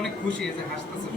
অনেক খুশি হয়েছে, হাসতেছে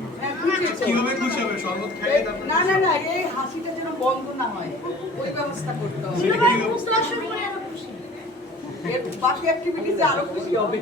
কিভাবে খুশি হবে? শরবত খাইয়ে না না না, এই হাসিটা যেন বন্ধ না হয় ওই ব্যবস্থা করতে হবে। এর বাকি অ্যাক্টিভিটিতে আরো খুশি হবে।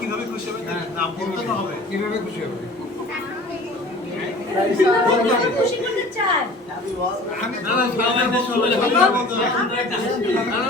কিভাবে খুশি হবে? নাম বলতে তো হবে। কিভাবে খুশি হবে? খুশি করতে চাই আমি না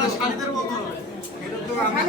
না শালিদের মতো হবে। এটা তো আমি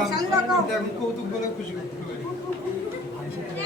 হাসি দিলাম, আমি কৌতুক বলে খুশি করতে পারি।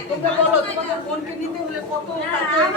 তোমরা বলো তোমাদের মনকে নিতে হলে কত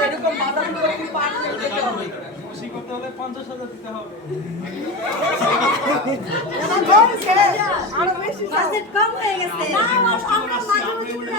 এরকম বাধাগুলো কি পার করে যেতে হবে? খুশি করতে হলে 50,000 দিতে হবে। আরো বেশি বাজেট কম হয়ে গেছে না আমরা মাঝে মধ্যে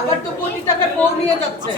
আবার তো কোটি টাকার বউ নিয়ে যাচ্ছে।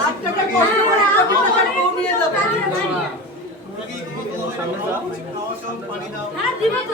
লাখ টাকার কষ্ট করে কোটি টাকার বউ নিয়ে যাবে। হ্যাঁ দিব তো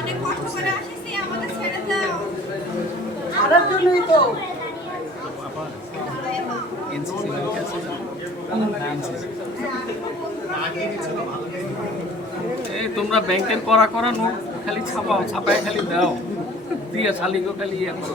অনেক কষ্ট করে আসিছি আমাদের ছেড়ে দাও সারার জন্যই তো এই তোমরা ব্যাংকের করা নোট খালি ছাপাও, ছাপায় খালি দাও, দিয়ে শালিগো খালি ইয়ে করো।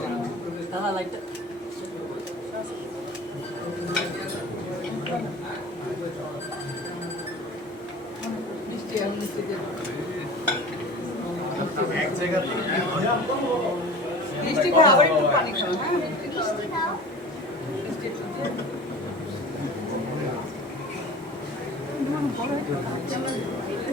মিষ্টি খাও, আবার একটু পানি খাও। হ্যাঁ মিষ্টি খাও।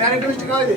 ডাইরেক্ট মিষ্টি খাওয়াই দে।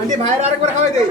আন্টি ভাইয়ের আরেকবার খাওয়াই দে।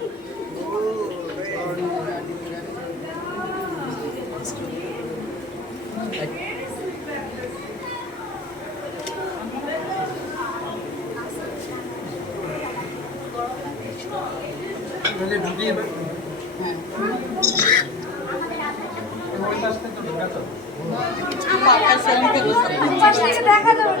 দেখা যাবে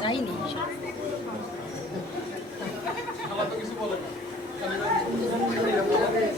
যাইনি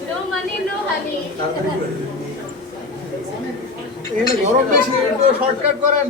নো মানি নো হানি গরম বেশি, শর্টকাট করেন।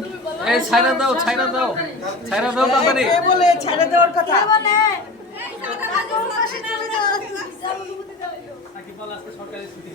এই ছাইরা দাও তাড়াতাড়ি। কে বলে ছেড়ে দেওয়ার কথা? বলে এই সাদা কাজ পাশে চলে যাও সাকিব আজকে সরকারি ছুটি।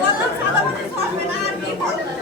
বললাম সাদা কাজ করবে না আর কি বলবো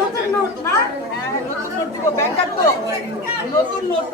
নতুন নোট না নতুন নোট দিব, ব্যাংকার তো নতুন নোট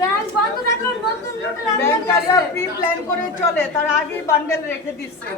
ব্যাংক বন্ধ রাখলো নতুন নোটের ব্যাংকাররা প্রি প্ল্যান করে চলে, তার আগেই বান্ডেল রেখে দিচ্ছে।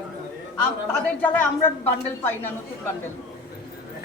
তাদের জ্বালায় আমরা বান্ডেল পাই না, নতুন বান্ডেল।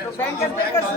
তো ব্যাংকারদের কাছে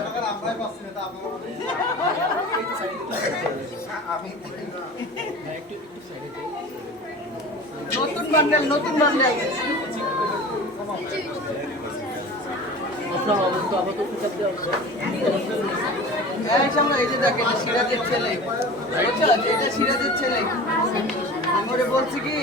নতুন বান্ডেল এই যে দেখেন সিরাজের ছেলে, বুঝছো? এটা সিরাজের ছেলে। আমি বলছি কি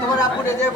তোমার আপুরে যে